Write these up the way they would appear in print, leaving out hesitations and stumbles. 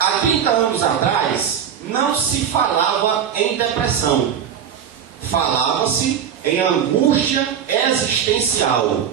Há 30 anos atrás, não se falava em depressão. Falava-se em angústia existencial.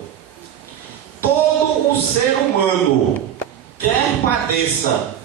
Todo o ser humano, quer padeça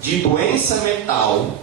de doença mental,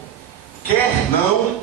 quer não,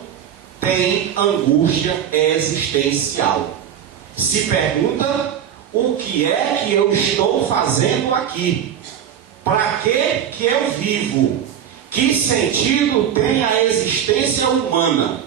tem angústia existencial. Se pergunta: o que é que eu estou fazendo aqui? Para que eu vivo? Que sentido tem a existência humana?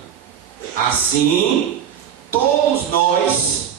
Assim, todos nós,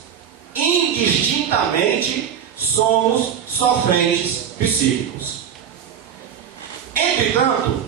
indistintamente, somos sofrentes psíquicos. Entretanto,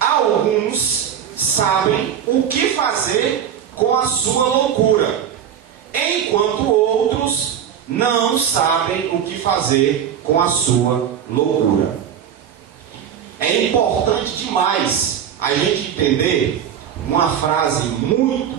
alguns sabem o que fazer com a sua loucura, enquanto outros não sabem o que fazer com a sua loucura. É importante demais a gente entender uma frase muito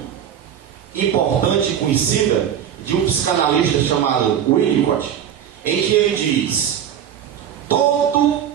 importante e conhecida de um psicanalista chamado Winnicott, em que ele diz: todo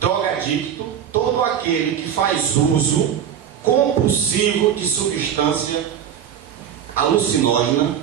drogadicto, todo aquele que faz uso compulsivo de substância alucinógena,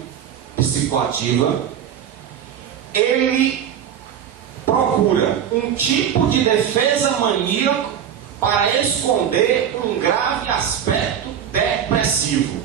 psicoativa, ele procura um tipo de defesa maníaca para esconder um grave aspecto depressivo.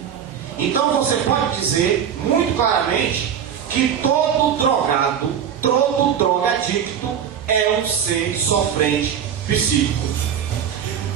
Então você pode dizer muito claramente que todo drogado, todo drogadicto é um ser sofrente psíquico.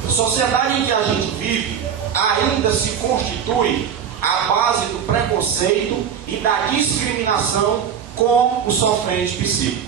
A sociedade em que a gente vive ainda se constitui à base do preconceito e da discriminação com o sofrente psíquico.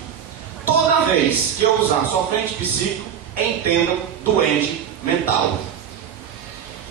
Toda vez que eu usar sofrente psíquico, entendam doente mental.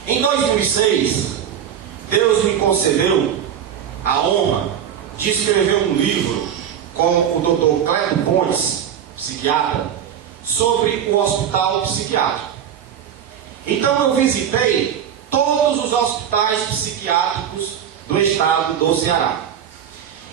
Em 2006, Deus me concedeu a honra de escrever um livro com o Dr. Cleto Pontes, psiquiatra, sobre o hospital psiquiátrico. Então eu visitei todos os hospitais psiquiátricos do estado do Ceará.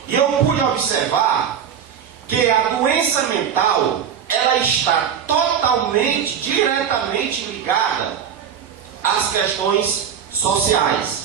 E eu pude observar que a doença mental, ela está totalmente, diretamente ligada às questões sociais.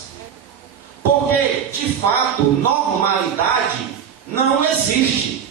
Porque, de fato, normalidade não existe.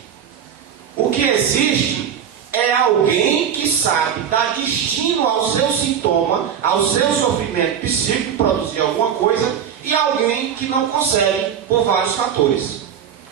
O que existe é alguém que sabe dar destino ao seu sintoma, ao seu sofrimento psíquico, produzir alguma coisa, e alguém que não consegue por vários fatores.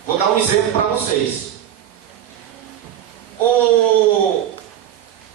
Vou dar um exemplo para vocês.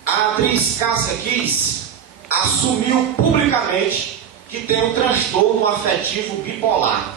A atriz Cássia Kiss assumiu publicamente que tem um transtorno afetivo bipolar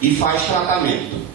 e faz tratamento.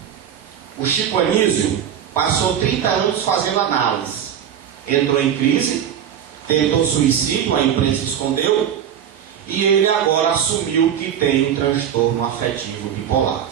O Chico Anísio passou 30 anos fazendo análise, entrou em crise, tentou suicídio, a imprensa escondeu, e ele agora assumiu que tem um transtorno afetivo bipolar.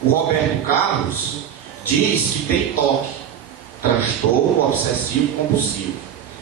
O Roberto Carlos diz que tem TOC, transtorno obsessivo compulsivo.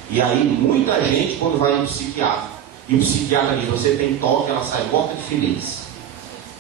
E aí muita gente, quando vai no psiquiatra, e o psiquiatra diz: você tem TOC, ela sai morta de feliz.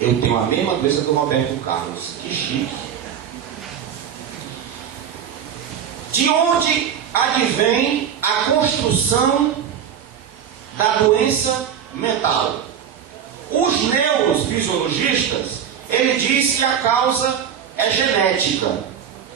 Eu tenho a mesma doença do Roberto Carlos. Que chique. De onde advém a construção da doença mental? Os neurofisiologistas, ele diz que a causa é genética,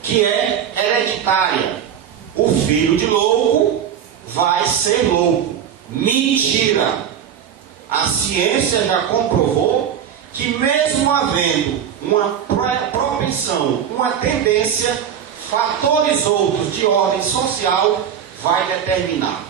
que é hereditária. O filho de louco vai ser louco. Mentira! A ciência já comprovou que mesmo havendo uma propensão, uma tendência, fatores outros de ordem social vai determinar.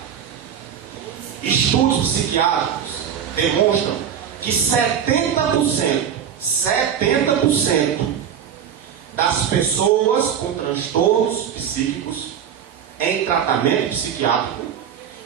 Estudos psiquiátricos demonstram que 70% das pessoas com transtornos psíquicos em tratamento psiquiátrico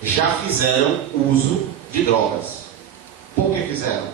já fizeram uso de drogas. Por que fizeram?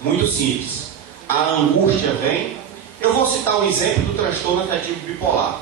Muito simples. A angústia vem. Eu vou citar um exemplo do transtorno afetivo bipolar.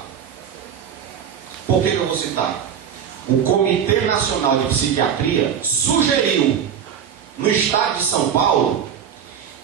Por que eu vou citar? O Comitê Nacional de Psiquiatria sugeriu, no estado de São Paulo,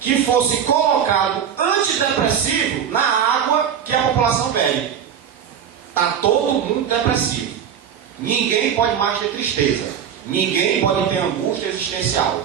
que fosse colocado antidepressivo na água que a população bebe. Está todo mundo depressivo. Ninguém pode mais ter tristeza. Ninguém pode ter angústia existencial.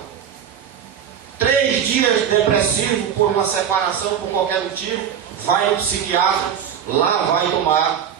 3 dias depressivo por uma separação, por qualquer motivo, vai ao psiquiatra, lá vai tomar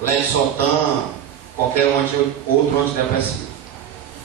Lexotan, qualquer outro antidepressivo.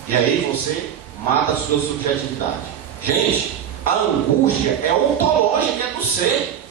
E aí você mata a sua subjetividade. Gente, a angústia é ontológica, é do ser.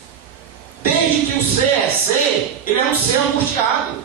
Desde que o ser é ser, ele é um ser angustiado.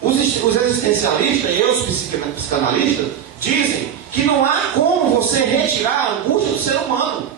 Os existencialistas e os psicanalistas dizem que não há como você retirar a angústia do ser humano.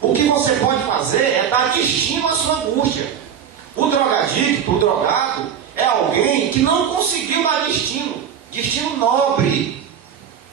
O que você pode fazer é dar destino à sua angústia. O drogadicto, o drogado, é alguém que não conseguiu dar destino nobre,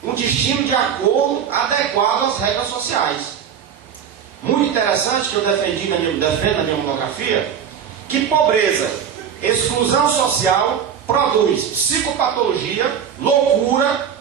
um destino de acordo, adequado às regras sociais. Muito interessante, que eu defendo na minha monografia, que pobreza, exclusão social produz psicopatologia, loucura.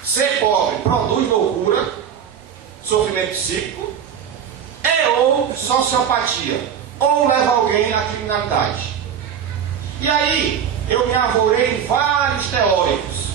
Ser pobre produz loucura, sofrimento psíquico, ou sociopatia, ou leva alguém à criminalidade. E aí, eu me arvorei em vários teóricos,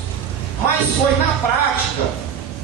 mas foi na prática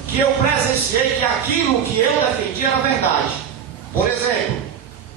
que eu presenciei que aquilo que eu defendi era verdade. Por exemplo,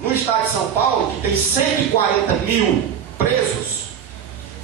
no estado de São Paulo, que tem 140 mil presos,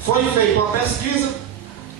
foi feita uma pesquisa,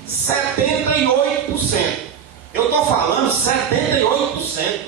78%. Eu estou falando 78%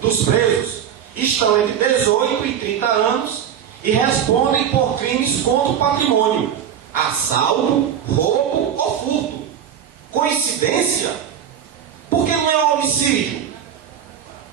dos presos estão entre 18 e 30 anos e respondem por crimes contra o patrimônio, assalto, roubo ou furto. Coincidência? Por que não é um homicídio?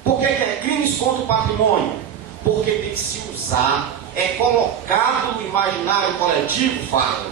Por que é crimes contra o patrimônio? Porque tem que se usar, é colocado no imaginário coletivo, Fábio,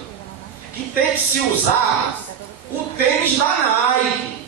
que tem que se usar o tênis da Nike.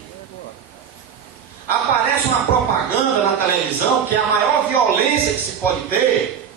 Aparece uma propaganda na televisão, que é a maior violência que se pode ter,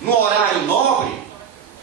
no horário nobre,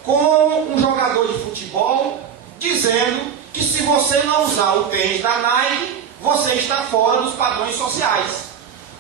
com um jogador de futebol dizendo que se você não usar o tênis da Nike, você está fora dos padrões sociais.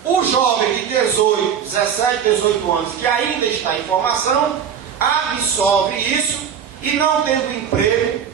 O jovem de 17, 18 anos, que ainda está em formação, absorve isso e, não tendo emprego,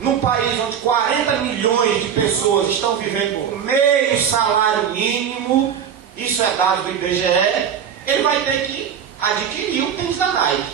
num país onde 40 milhões de pessoas estão vivendo por meio salário mínimo, isso é dado do IBGE, ele vai ter que adquirir o tênis da Nike.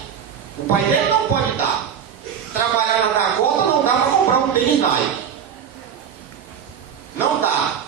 O pai dele não pode dar. Trabalhar na Dakota não dá para comprar um tênis Nike. Não dá.